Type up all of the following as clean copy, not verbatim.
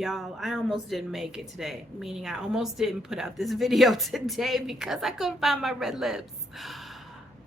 Y'all, I almost didn't make it today, meaning I almost didn't put out this video today because I couldn't find my red lips.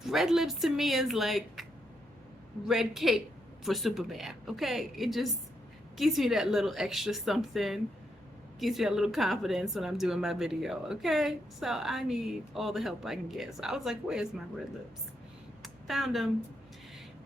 Red lips to me is like red cape for Superman, okay? It just gives me that little extra something, gives me a little confidence when I'm doing my video, okay? So I need all the help I can get. So I was like, where's my red lips? Found them.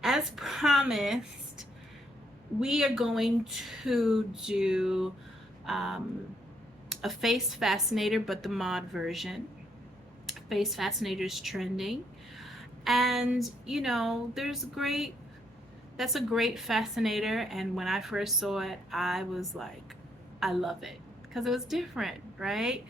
As promised, we are going to do a face fascinator, but the mod version. Face fascinator is trending. And, you know, that's a great fascinator. And when I first saw it, I was like, I love it because it was different, right?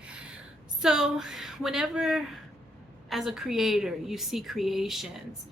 So, whenever as a creator you see creations,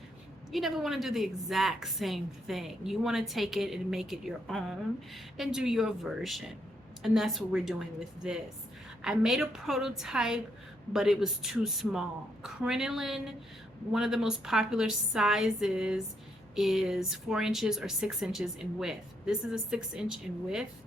you never want to do the exact same thing. You want to take it and make it your own and do your version. And that's what we're doing with this. I made a prototype, but it was too small. Crinoline, one of the most popular sizes, is 4 inches or 6 inches in width. This is a 6-inch in width,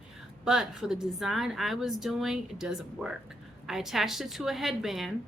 but for the design I was doing, it doesn't work. I attached it to a headband,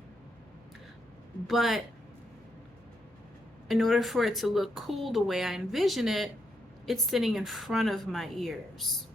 but in order for it to look cool the way I envision it, it's sitting in front of my ears.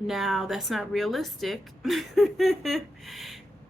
Now, that's not realistic.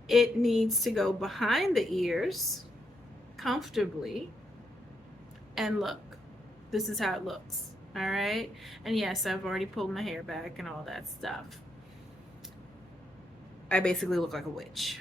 It needs to go behind the ears comfortably. And look, this is how it looks. All right. And yes, I've already pulled my hair back and all that stuff. I basically look like a witch.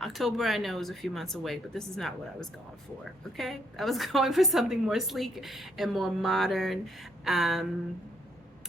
October, I know, is a few months away, but this is not what I was going for, okay? I was going for something more sleek and more modern.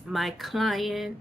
My client,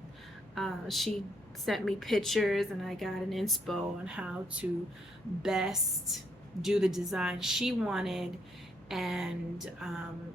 she sent me pictures, and I got an inspo on how to best do the design she wanted. And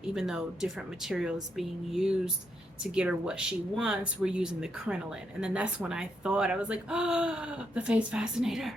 even though different materials being used to get her what she wants, we're using the crinoline. And then that's when I thought, I was like, oh, the face fascinator.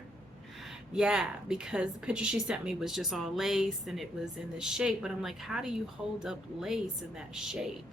Yeah, because the picture she sent me was just all lace and it was in this shape, but I'm like, how do you hold up lace in that shape?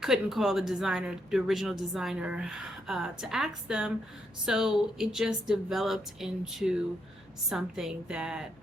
Couldn't call the original designer, to ask them, so it just developed into something that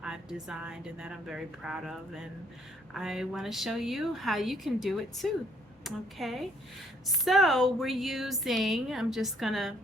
I've designed and that I'm very proud of, and I want to show you how you can do it too. Okay, so we're using, I'm just gonna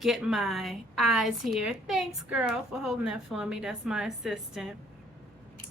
get my eyes here. Thanks, girl, for holding that for me. That's my assistant.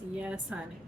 Yes, honey.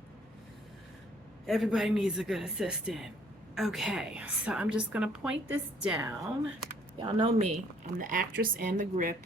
Everybody needs a good assistant. Okay, so I'm just gonna point this down. Y'all know me. I'm the actress and the grip.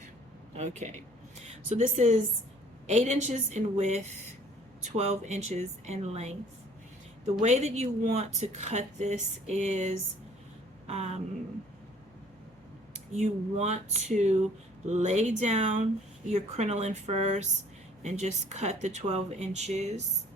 Okay, so this is 8 inches in width, 12 inches in length. The way that you want to cut this is you want to lay down your crinoline first and just cut the 12 inches.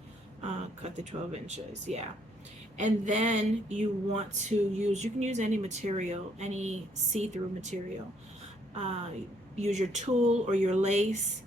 Cut the 12 inches, yeah. And then you want to use, you can use any material, any see-through material. Use your tulle or your lace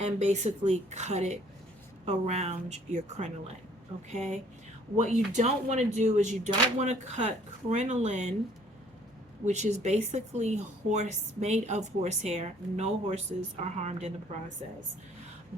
and basically cut it around your crinoline, okay? What you don't want to do is you don't want to cut crinoline, which is basically made of horsehair. No horses are harmed in the process,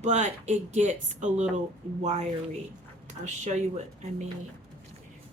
but it gets a little wiry. I'll show you what I mean.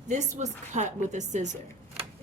This was cut with a scissor.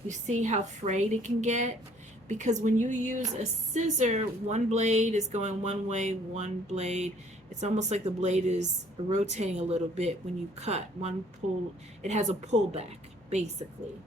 You see how frayed it can get? Because when you use a scissor, one blade is going one way, one blade, it's almost like the blade is rotating a little bit when you cut. One pull, it has a pullback, basically.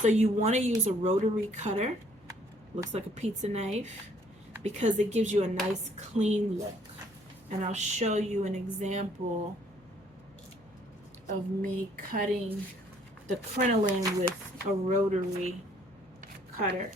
So you want to use a rotary cutter, looks like a pizza knife, because it gives you a nice clean look. And I'll show you an example of me cutting the crinoline with a rotary cutter.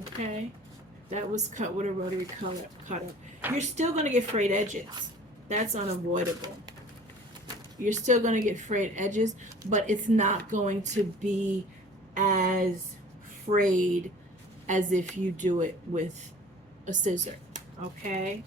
Okay, that was cut with a rotary cutter. You're still going to get frayed edges. That's unavoidable. You're still going to get frayed edges, but it's not going to be as frayed as if you do it with a scissor. Okay,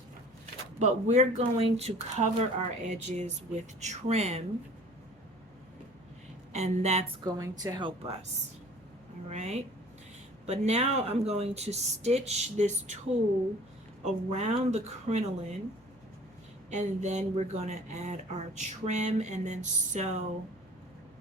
but we're going to cover our edges with trim, and that's going to help us. All right. But now I'm going to stitch this tool around the crinoline, and then we're going to add our trim and then sew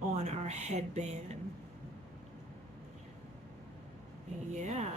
on our headband. Yeah.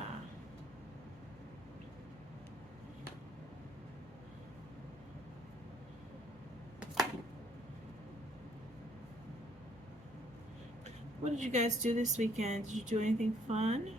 What did you guys do this weekend? Did you do anything fun?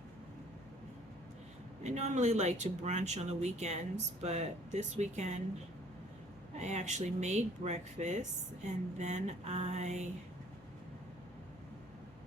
I normally like to brunch on the weekends, but this weekend I actually made breakfast, and then I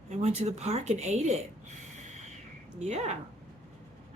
went to the park and ate it. Yeah.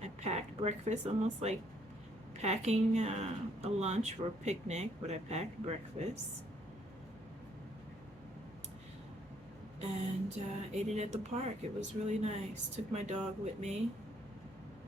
I packed breakfast, almost like packing a lunch for a picnic, but I packed breakfast and ate it at the park. It was really nice. Took my dog with me.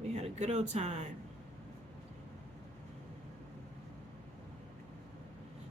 We had a good old time.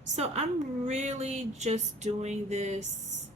So I'm really just doing this,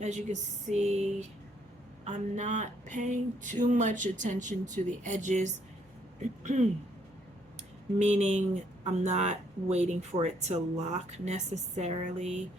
as you can see, I'm not paying too much attention to the edges, meaning I'm not waiting for it to lock necessarily.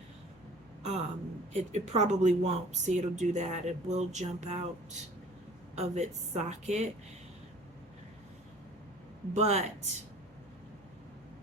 It probably won't. See, it'll do that. It will jump out of its socket. But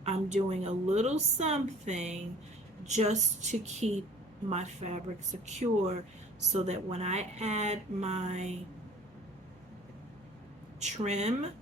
I'm doing a little something just to keep my fabric secure so that when I add my trim,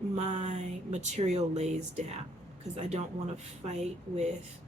my material lays down, because I don't want to fight with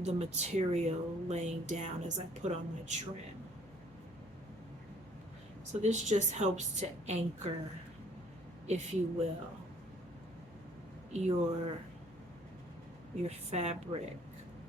the material laying down as I put on my trim. So this just helps to anchor, if you will, your fabric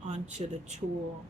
onto the tool.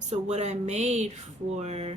So what I made for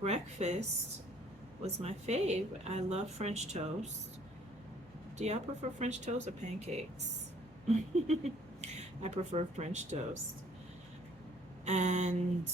breakfast was my fave. I love French toast. Do y'all prefer French toast or pancakes? I prefer French toast. And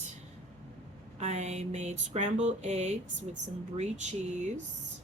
I made scrambled eggs with some brie cheese,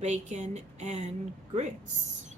bacon, and grits.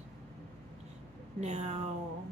Now,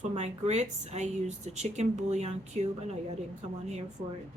for my grits, I used the chicken bouillon cube. I know y'all didn't come on here for it.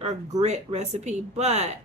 Or grit recipe, but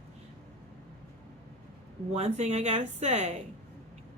one thing I gotta say,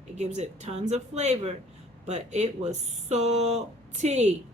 it gives it tons of flavor, but it was salty.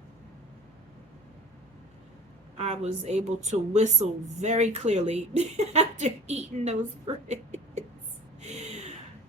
I was able to whistle very clearly after eating those grits.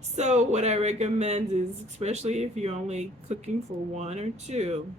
So what I recommend is, especially if you're only cooking for one or two,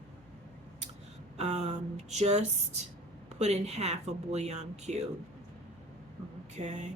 just put in half a bouillon cube. Okay.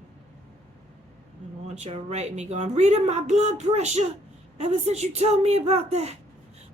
I don't want y'all writing me going, Rita, my blood pressure. Ever since you told me about that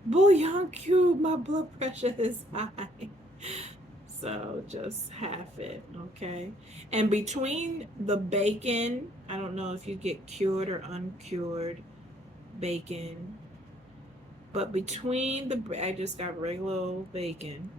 bouillon cube, my blood pressure is high. So just half it, okay? And between the bacon, I don't know if you get cured or uncured bacon, but between I just got regular old bacon.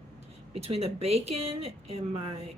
Between the bacon and my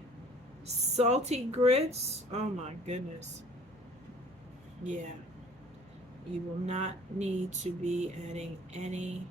salty grits, oh my goodness. Yeah. You will not need to be adding any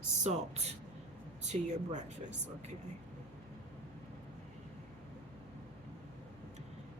salt to your breakfast, okay?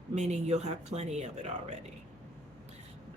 Meaning you'll have plenty of it already.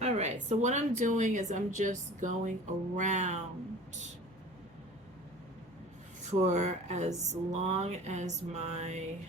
All right, so what I'm doing is I'm just going around for as long as my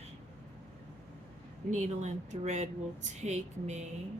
needle and thread will take me,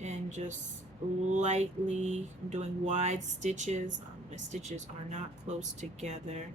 and just lightly, I'm doing wide stitches. My stitches are not close together.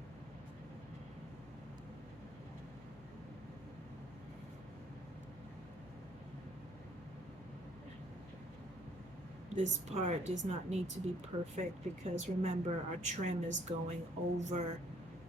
This part does not need to be perfect because remember, our trim is going over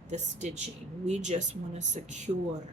the stitching. We just want to secure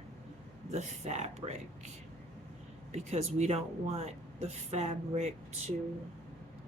the fabric because we don't want the fabric to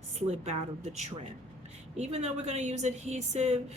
slip out of the trim. Even though we're going to use adhesive,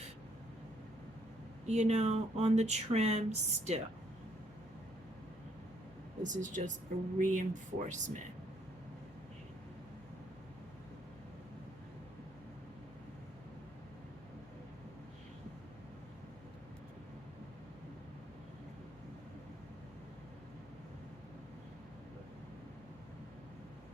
you know, on the trim, still. This is just a reinforcement.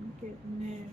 I'm getting there.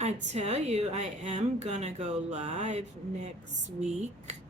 I tell you, I am gonna go live next week.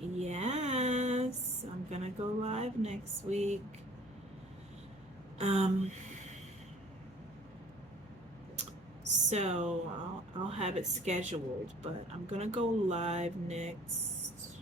Yes, I'm gonna go live next week. So I'll have it scheduled, but I'm gonna go live next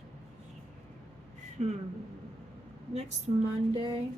Monday.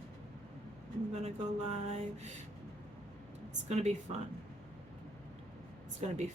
I'm gonna go live. It's gonna be fun. It's gonna be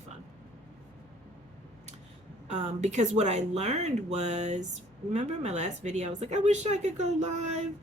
fun. Because what I learned was, remember my last video, I was like, I wish I could go live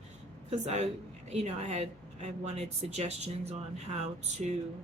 because I wanted suggestions on how to,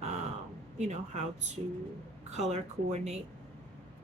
how to color coordinate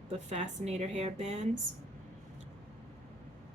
the Fascinator hairbands.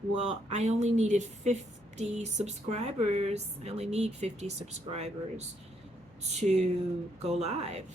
Well, I only needed 50 subscribers. I only need 50 subscribers to go live.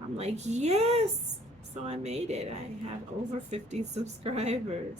I'm like, yes. So I made it. I have over 50 subscribers.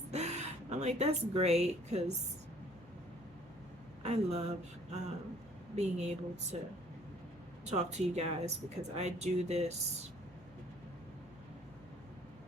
I'm like, that's great because I love being able to talk to you guys because I do this,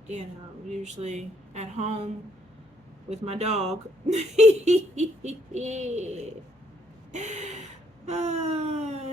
usually at home with my dog.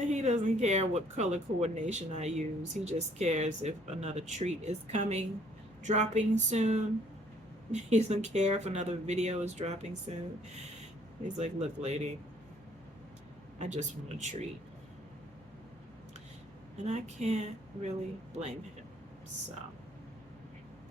He doesn't care what color coordination I use. He just cares if another treat is dropping soon. He doesn't care if another video is dropping soon. He's like, look, lady, I just want a treat. And I can't really blame him. So,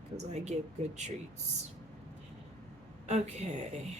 because I give good treats. Okay.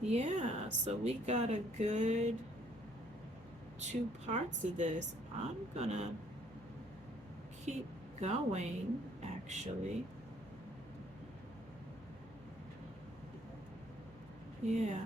Yeah, so we got a good 2 parts of this. I'm gonna keep going, actually. Yeah.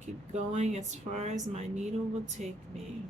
Keep going as far as my needle will take me.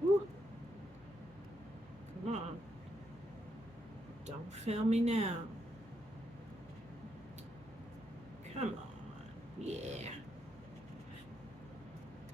Woo. Come on. Don't fail me now. Come on. Yeah.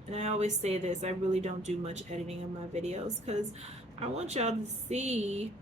And I always say this, I really don't do much editing in my videos because I want y'all to see,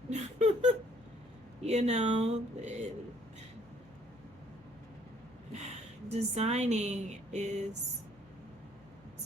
designing it's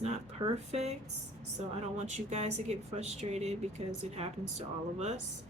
not perfect. So I don't want you guys to get frustrated because it happens to all of us.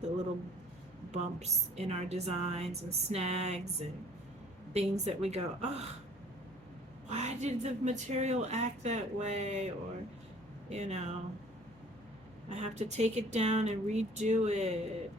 The little bumps in our designs and snags and things that we go, oh, why did the material act that way? Or, I have to take it down and redo it.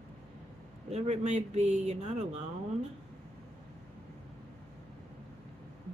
Whatever it may be, you're not alone.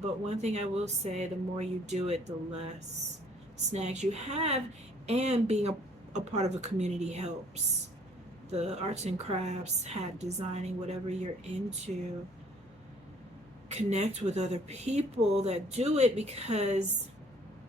But one thing I will say, the more you do it, the less snags you have, and being a part of a community helps. the arts and crafts, hat designing, whatever you're into, connect with other people that do it, because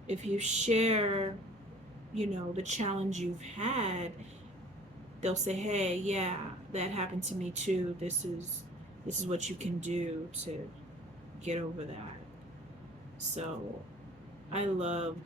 if you share, the challenge you've had, they'll say, "Hey, yeah, that happened to me too. This is what you can do to get over that." So, I love,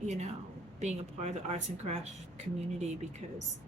you know, being a part of the arts and crafts community, because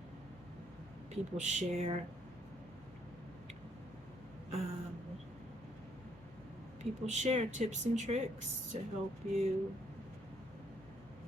people share um, people share tips and tricks to help you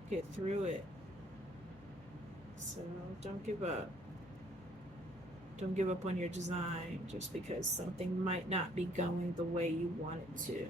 get through it. So don't give up. Don't give up on your design just because something might not be going the way you want it to.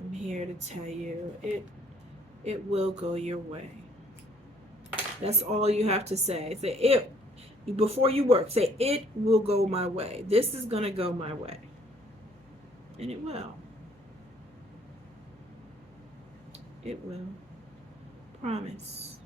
I'm here to tell you it will go your way. That's all you have to say. Say it before you work. Say it will go my way. This is going to go my way. And it will. It will. Promise.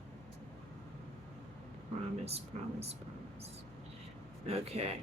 Promise, promise, promise. Okay.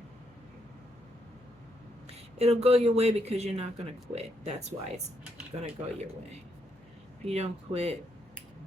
It'll go your way because you're not going to quit. That's why it's going to go your way. If you don't quit,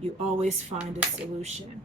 you always find a solution.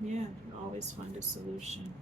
Yeah, you always find a solution.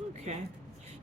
Okay.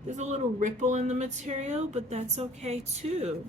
There's a little ripple in the material, but that's okay too.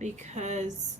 Because,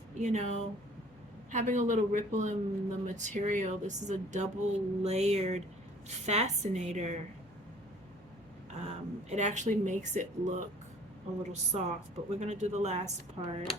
having a little ripple in the material, this is a double layered Fascinator. It actually makes it look a little soft, but we're going to do the last part,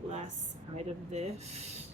the last side of this.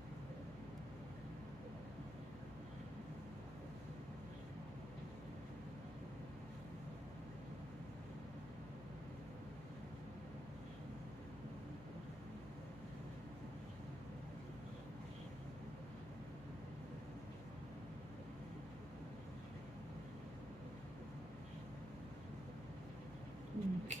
Okay.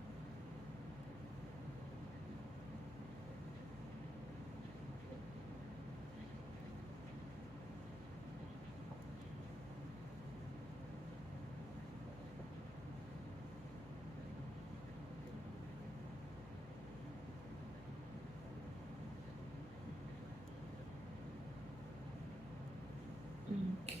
Okay.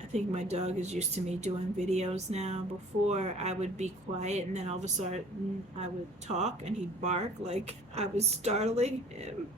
I think my dog is used to me doing videos now. Before, I would be quiet, and then all of a sudden I would talk and he'd bark like I was startling him.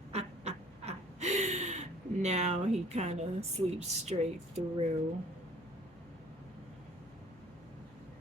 Now he kind of sleeps straight through,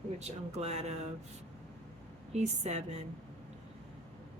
which I'm glad of. He's 7.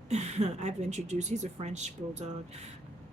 He's a French bulldog,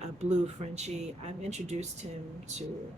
a blue Frenchie. I've introduced him to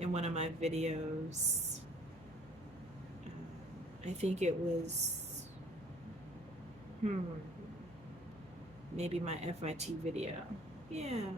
in one of my videos. I think it was, maybe my FIT video. Yeah,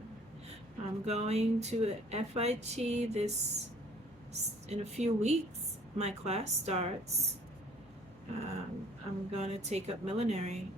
I'm going to FIT in a few weeks. My class starts. I'm going to take up millinery,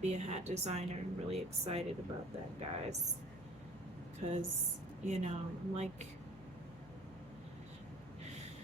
be a hat designer. I'm really excited about that, guys, because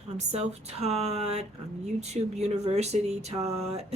I'm self-taught, I'm YouTube University taught.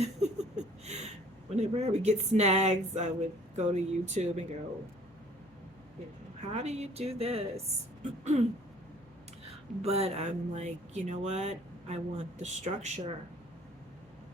Whenever I would get snags, I would go to YouTube and go, how do you do this? But I'm like, you know what? I want the structure.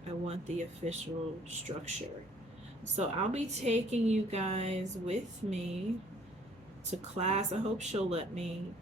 I want the official structure. So I'll be taking you guys with me to class. I hope she'll let me.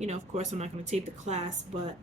Of course, I'm not going to take the class, but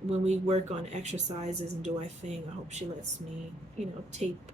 when we work on exercises and do our thing, I hope she lets me, tape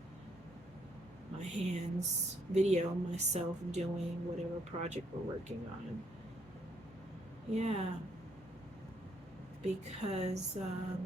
my hands, video myself doing whatever project we're working on. Yeah, because I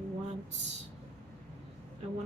want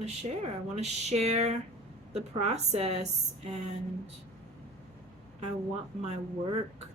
to share. I want to share the process, and I want my work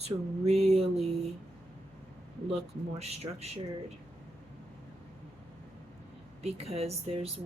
to really look more structured, because there's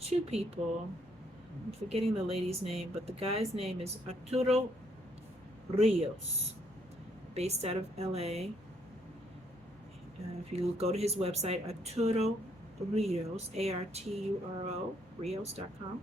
two people. I'm forgetting the lady's name, but the guy's name is Arturo Rios, based out of LA. If you go to his website, Arturo Rios, Arturo, Rios.com,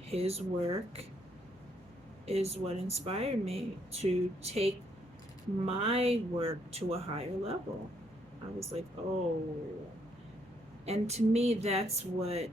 his work is what inspired me to take my work to a higher level. I was like, oh. And to me, that's what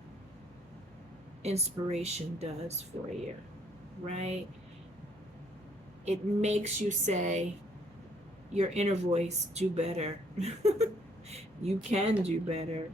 inspiration does for you, right? It makes you say, your inner voice, do better. You can do better.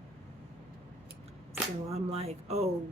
So I'm like, oh,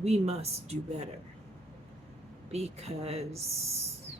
we must do better. Because,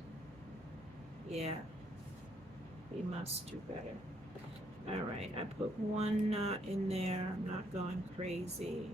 yeah, we must do better. All right, I put one knot in there. I'm not going crazy.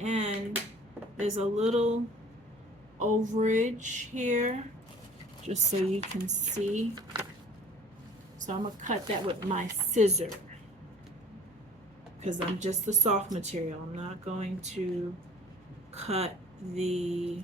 And there's a little overage here, just so you can see. So I'm gonna cut that with my scissor, because I'm just the soft material. I'm not going to cut the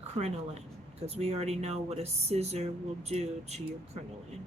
crinoline, because we already know what a scissor will do to your crinoline.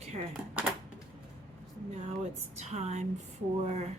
Okay, now it's time for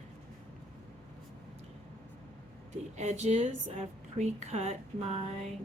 the edges. I've pre-cut my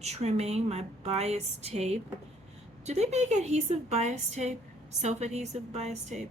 trimming, my bias tape. Do they make adhesive bias tape? Self-adhesive bias tape?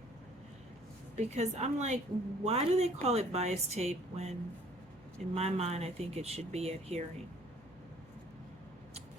Because I'm like, why do they call it bias tape when in my mind I think it should be adhering?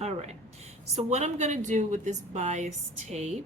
All right, so what I'm gonna do with this bias tape,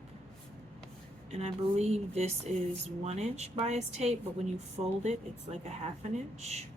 and I believe this is 1 inch bias tape, but when you fold it, it's like a 1/2 inch.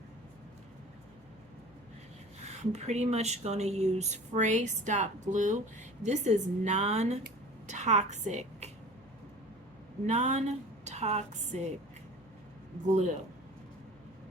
I'm pretty much going to use Fray Stop Glue. This is non-toxic glue,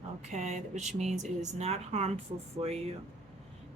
okay, which means it is not harmful for you.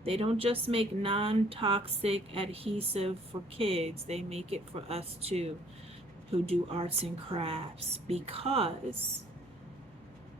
They don't just make non-toxic adhesive for kids, they make it for us too, who do arts and crafts, because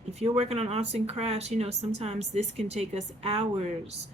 if you're working on arts and crafts, sometimes this can take us hours.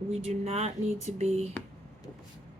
We do not need to be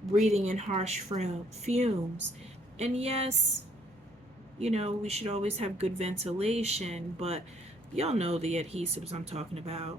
breathing in harsh fumes. And yes, we should always have good ventilation, but y'all know the adhesives I'm talking about.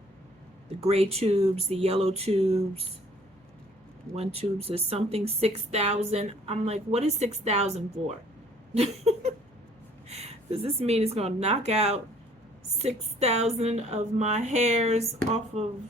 The gray tubes, the yellow tubes. One tube says something 6,000. I'm like, what is 6,000 for? Does this mean it's going to knock out 6,000 of my hairs off of?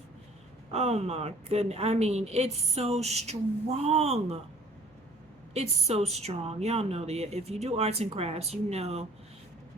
Oh my goodness. I mean, it's so strong. It's so strong. Y'all know that if you do arts and crafts, you know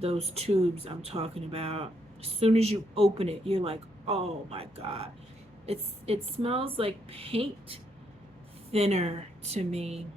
those tubes I'm talking about. As soon as you open it, you're like, oh my God. It smells like paint thinner to me.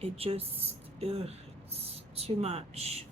It just, it's too much.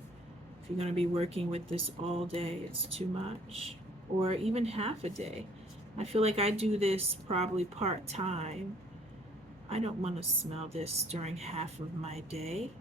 If you're going to be working with this all day, it's too much. Or even half a day. I feel like I do this probably part-time. I don't want to smell this during half of my day.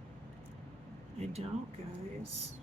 I don't, guys.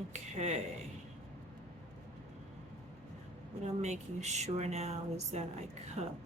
Okay. What I'm making sure now is that I cup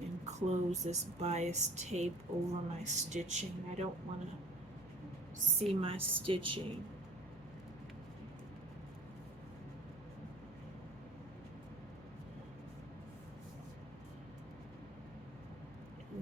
and close this bias tape over my stitching. I don't want to see my stitching.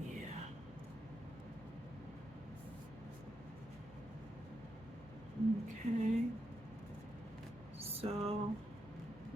Yeah. Okay. So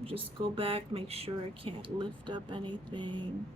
just go back, make sure I can't lift up anything.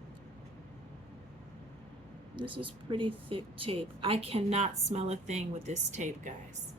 This is pretty thick tape. I cannot smell a thing with this tape, guys.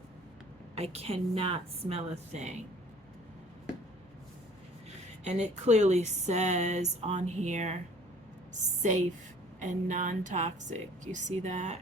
I cannot smell a thing. And it clearly says on here, safe and non-toxic. You see that?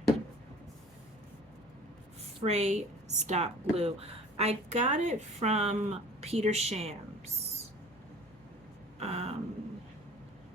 Fray Stop Glue. I got it from Peter Shams.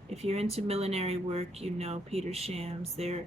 If you're into millinery work, you know Peter Shams. They're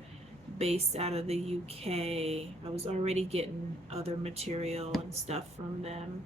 based out of the UK. I was already getting other material and stuff from them.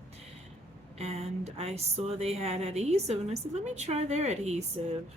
And I saw they had adhesive, and I said, let me try their adhesive.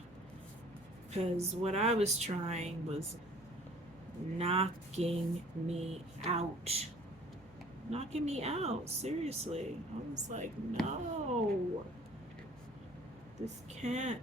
Because what I was trying was knocking me out. Knocking me out, seriously. I was like, no. This can't.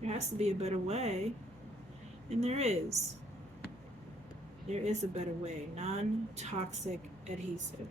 There has to be a better way. And there is. There is a better way. Non-toxic adhesive.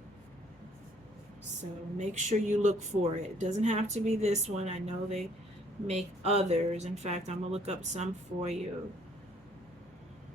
So make sure you look for it. It doesn't have to be this one. I know they make others. In fact, I'm going to look up some for you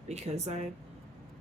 because I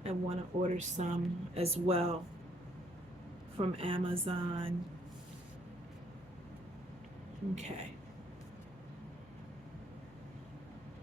want to order some as well from Amazon. Okay.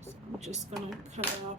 So I'm just going to cut off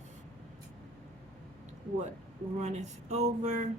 what runneth over.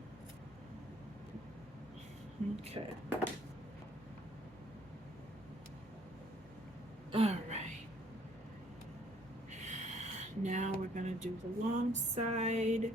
Okay. All right. Now we're going to do the long side.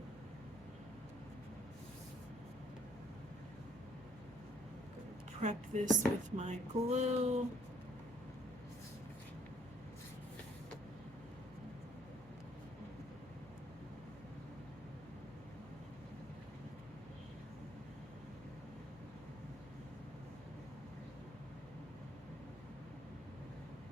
Prep this with my glue.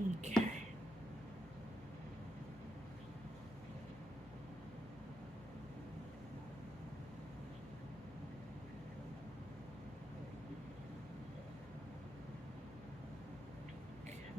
Okay.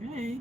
Okay.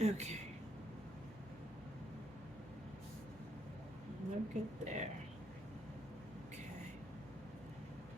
Okay. Look at there. Okay.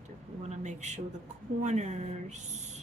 Definitely want to make sure the corners.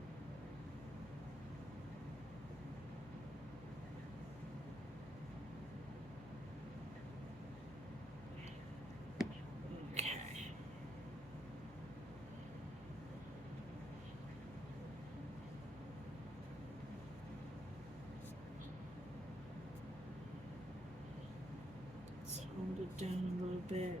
Hold it down a little bit.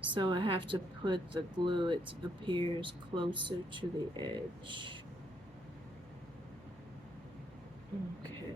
So I have to put the glue, it appears closer to the edge. Okay.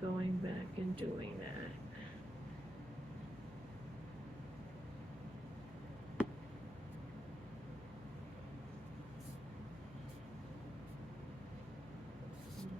Going back and doing that.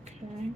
Okay.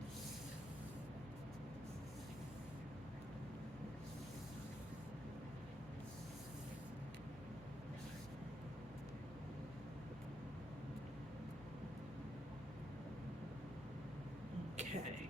Okay.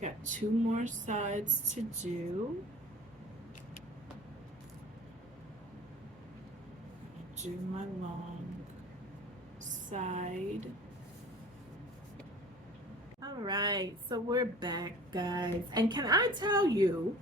Got two more sides to do. do my long side. All right, so we're back, guys. And can I tell you,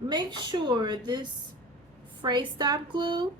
make sure this fray stop glue,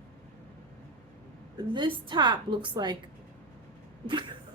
this top looks like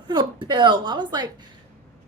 a pill. I was like,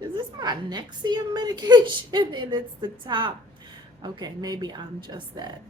is this my Nexium medication? And it's the top. Okay, maybe I'm just that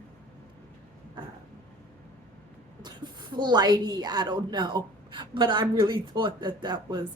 flighty, I don't know, but I really thought that that was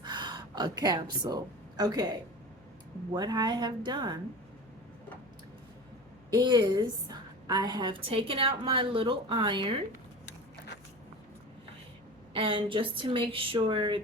a capsule. Okay, what I have done is I have taken out my little iron, and just to make sure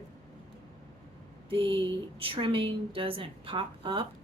the trimming doesn't pop up,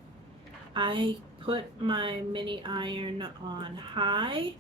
I put my mini iron on high,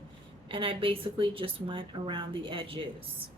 and I basically just went around the edges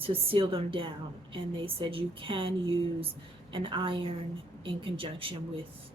to seal them down. And they said you can use an iron in conjunction with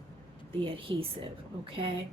the adhesive. Okay,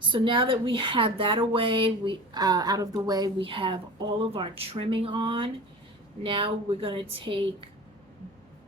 so now that we have that away, out of the way, we have all of our trimming on. Now we're going to take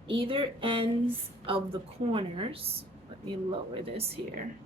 either ends of the corners. Let me lower this here.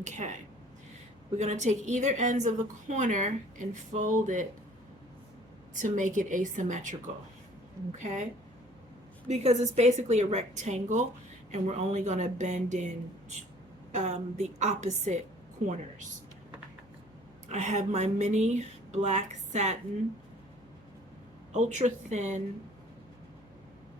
Okay, we're going to take either ends of the corner and fold it to make it asymmetrical. Okay, because it's basically a rectangle, and we're only going to bend in the opposite corners. I have my mini black satin ultra thin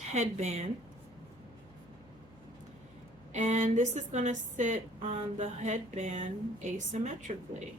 headband, and this is going to sit on the headband asymmetrically.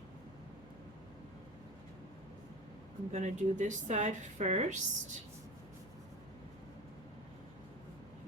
I'm going to do this side first.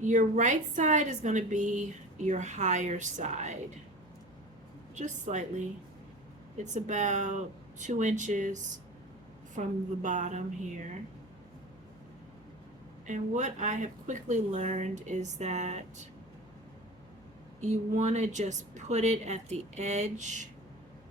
Your right side is going to be your higher side, just slightly. It's about 2 inches from the bottom here. And what I have quickly learned is that you want to just put it at the edge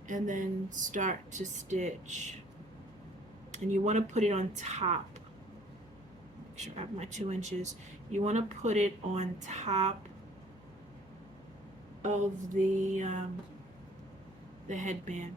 and then start to stitch. And you want to put it on top. Make sure I have my 2 inches. You want to put it on top of the headband.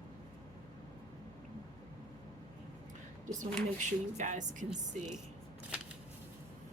Just want to make sure you guys can see.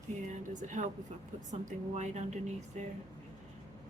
Yeah, does it help if I put something white underneath there?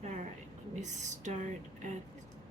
All right, let me start at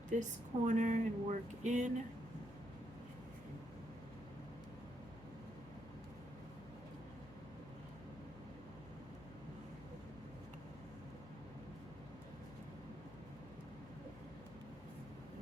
this corner and work in.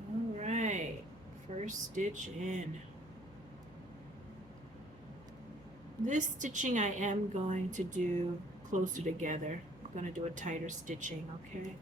All right, first stitch in. This stitching I am going to do closer together. I'm going to do a tighter stitching, okay?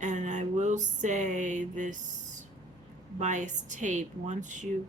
And I will say this bias tape, once you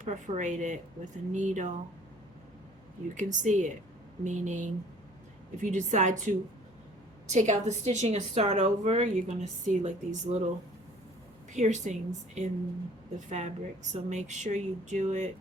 perforate it with a needle, you can see it. Meaning, if you decide to take out the stitching and start over, you're going to see like these little piercings in the fabric. So make sure you do it,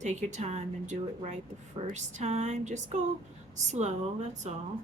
take your time and do it right the first time. Just go slow, that's all.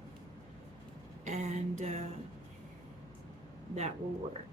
And that will work.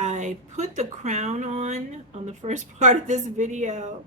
I put the crown on the first part of this video.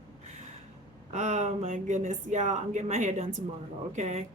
Oh my goodness, y'all, I'm getting my hair done tomorrow, okay?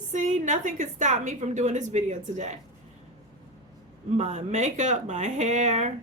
See, nothing could stop me from doing this video today. My makeup, my hair.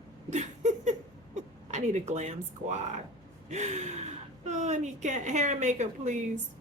I need a glam squad. Oh, I need hair and makeup, please.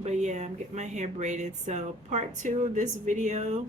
But yeah, I'm getting my hair braided. So part 2 of this video,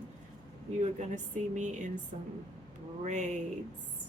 you are gonna see me in some braids.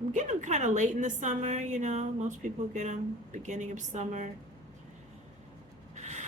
I'm getting them kind of late in the summer, you know. Most people get them beginning of summer.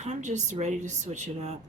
I'm just ready to switch it up.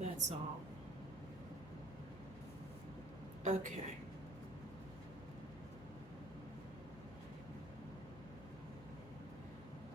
That's all. Okay.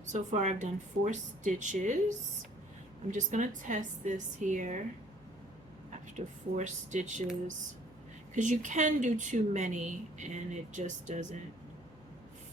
So far I've done 4 stitches. I'm just going to test this here after 4 stitches, because you can do too many and it just doesn't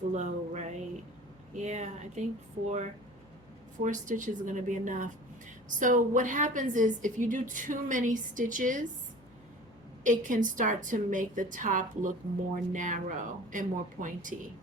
flow right. Yeah, I think four stitches is going to be enough. So what happens is if you do too many stitches, it can start to make the top look more narrow and more pointy.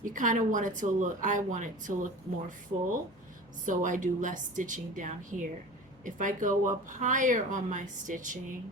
You kind of want it to look, I want it to look more full, so I do less stitching down here. If I go up higher on my stitching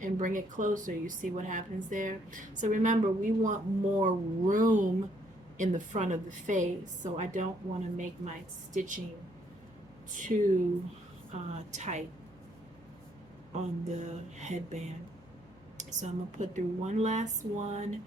and bring it closer, you see what happens there? So remember, we want more room in the front of the face, so I don't want to make my stitching too tight on the headband. So I'm going to put through one last one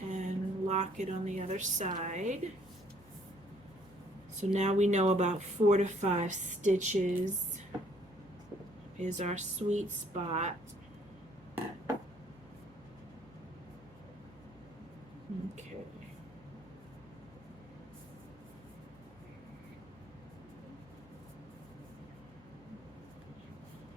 and lock it on the other side. So now we know about 4 to 5 stitches is our sweet spot. Okay.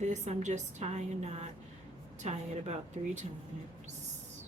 This I'm just tying a knot, tying it about 3 times.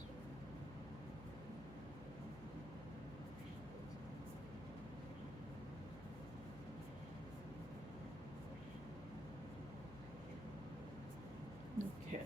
Okay.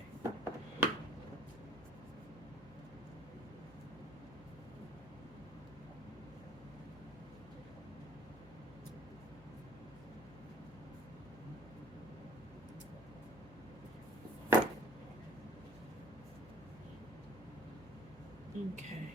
Okay.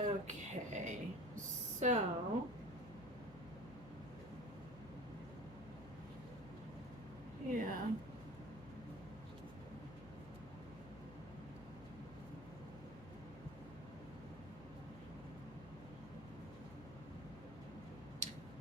Okay. So yeah.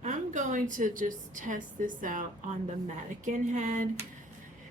I'm going to just test this out on the mannequin head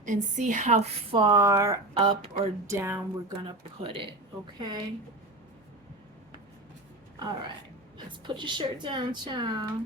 and see how far up or down we're gonna put it, okay? All right, let's put your shirt down, child.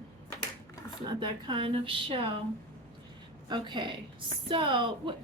It's not that kind of show. Okay, so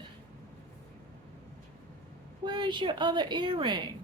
where's your other earring?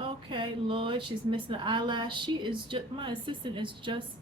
Okay, Lord, she's missing the eyelash. She is just, my assistant is just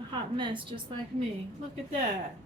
a hot mess, just like me. Look at that.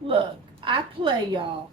Look, I play, y'all.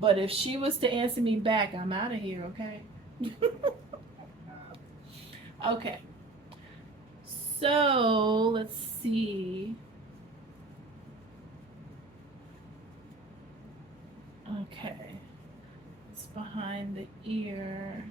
But if she was to answer me back, I'm out of here, okay? Okay. So, let's see. Okay. It's behind the ear.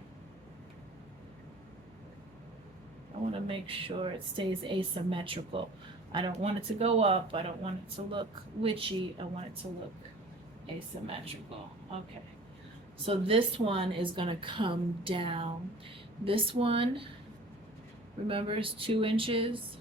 I want to make sure it stays asymmetrical. I don't want it to go up. I don't want it to look witchy. I want it to look asymmetrical. Okay. So this one is going to come down. This one, remember, is 2 inches.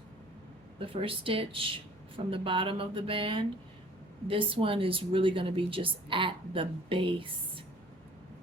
The first stitch from the bottom of the band. This one is really going to be just at the base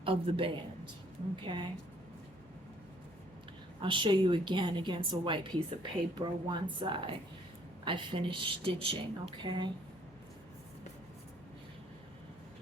of the band. Okay. I'll show you again against a white piece of paper once I finish stitching, okay?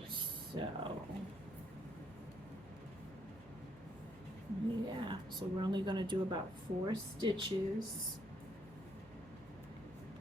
So, yeah, so we're only gonna do about 4 stitches.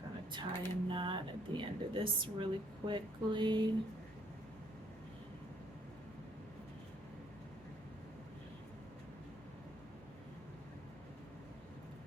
Gonna tie a knot at the end of this really quickly.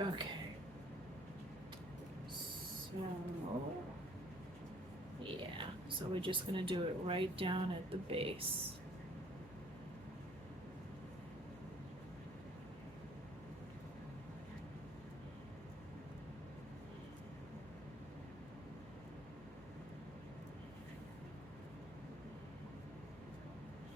Okay. So, yeah. So we're just going to do it right down at the base.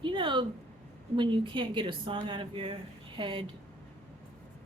You know, when you can't get a song out of your head,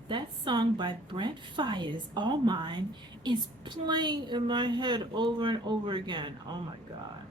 that song by Brent Fires, All Mine, is playing in my head over and over again. Oh my God.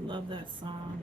Love that song.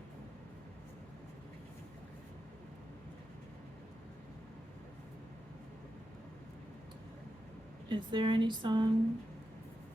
Is there any song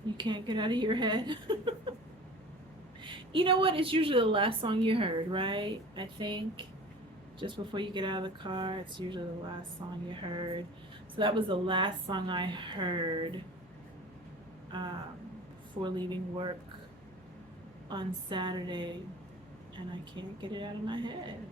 you can't get out of your head? You know what? It's usually the last song you heard, right? I think just before you get out of the car, it's usually the last song you heard. So that was the last song I heard um, before leaving work on Saturday, and I can't get it out of my head.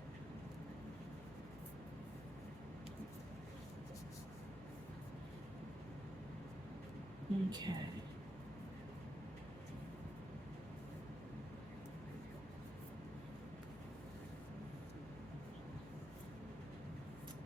Okay.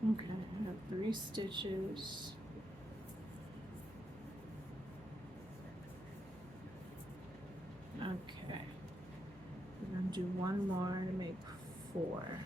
Okay, I have 3 stitches. Okay. We're gonna do one more to make 4.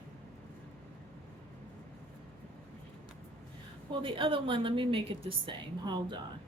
Well, the other one, let me make it the same. Hold on.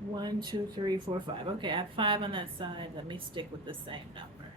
1, 2, 3, 4, 5. Okay, I have 5 on that side. Let me stick with the same number.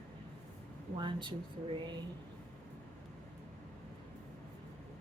1, 2, 3.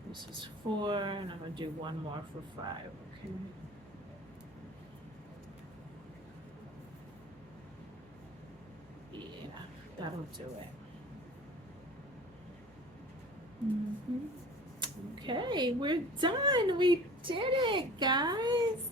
This is 4, and I'm gonna do one more for 5. Okay. Yeah, that'll do it. Okay, we're done. We did it, guys.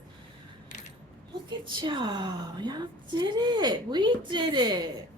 Look at y'all. Y'all did it. We did it.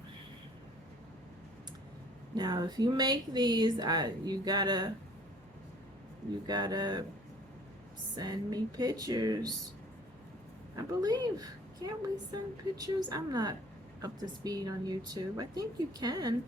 Now, if you make these, you gotta send me pictures. I believe. Can't we send pictures? I'm not up to speed on YouTube. I think you can,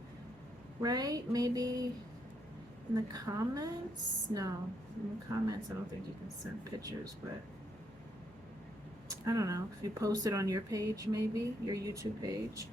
right? Maybe in the comments? No, in the comments I don't think you can send pictures, but I don't know. If you post it on your page, maybe your YouTube page,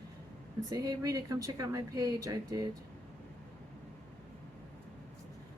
and say, hey Rita, come check out my page. I did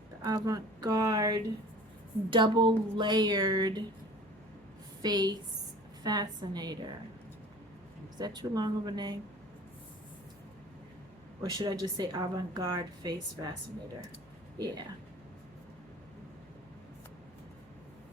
the avant-garde double layered face fascinator. Is that too long of a name? Or should I just say avant-garde face fascinator? Yeah.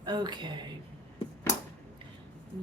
Okay.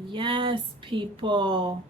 Yes, people.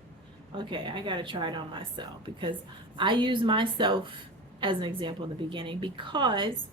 Okay, I gotta try it on myself because I use myself as an example in the beginning because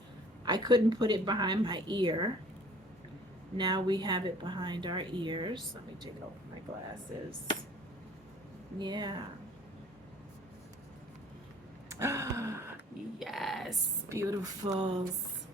I couldn't put it behind my ear. Now we have it behind our ears. Let me take off my glasses. Yeah. Yes, beautifuls.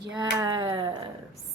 Yes.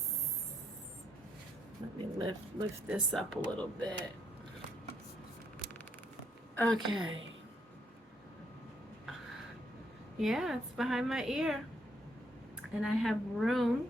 Let me lift this up a little bit. Okay. Yeah, it's behind my ear. And I have room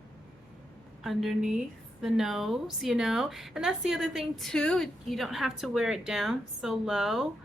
underneath the nose, you know. And that's the other thing too. You don't have to wear it down so low.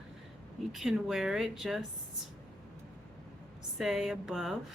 You can wear it just say above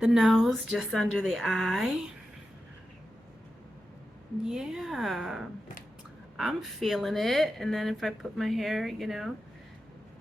the nose, just under the eye. Yeah, I'm feeling it. And then if I put my hair, you know,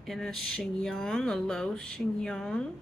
in a chignon, a low chignon.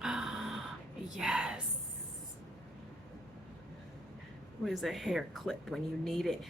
Ah, yes. Where's a hair clip when you need it?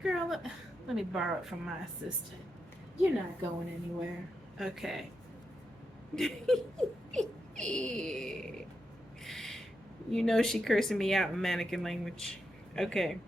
Girl, let me borrow it from my assistant. You're not going anywhere. Okay. You know she cursing me out in mannequin language. Okay,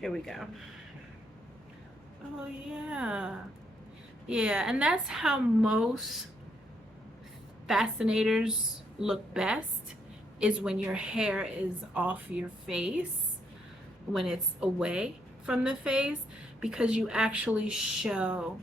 here we go. Oh yeah. Yeah, and that's how most fascinators look best, is when your hair is off your face, when it's away from the face, because you actually show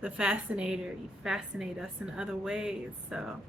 the fascinator. You fascinate us in other ways. So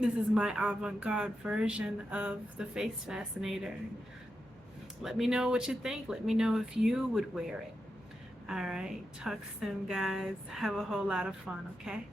this is my avant-garde version of the face fascinator. Let me know what you think. Let me know if you would wear it. All right, talk soon, guys. Have a whole lot of fun, okay?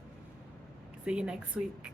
See you next week.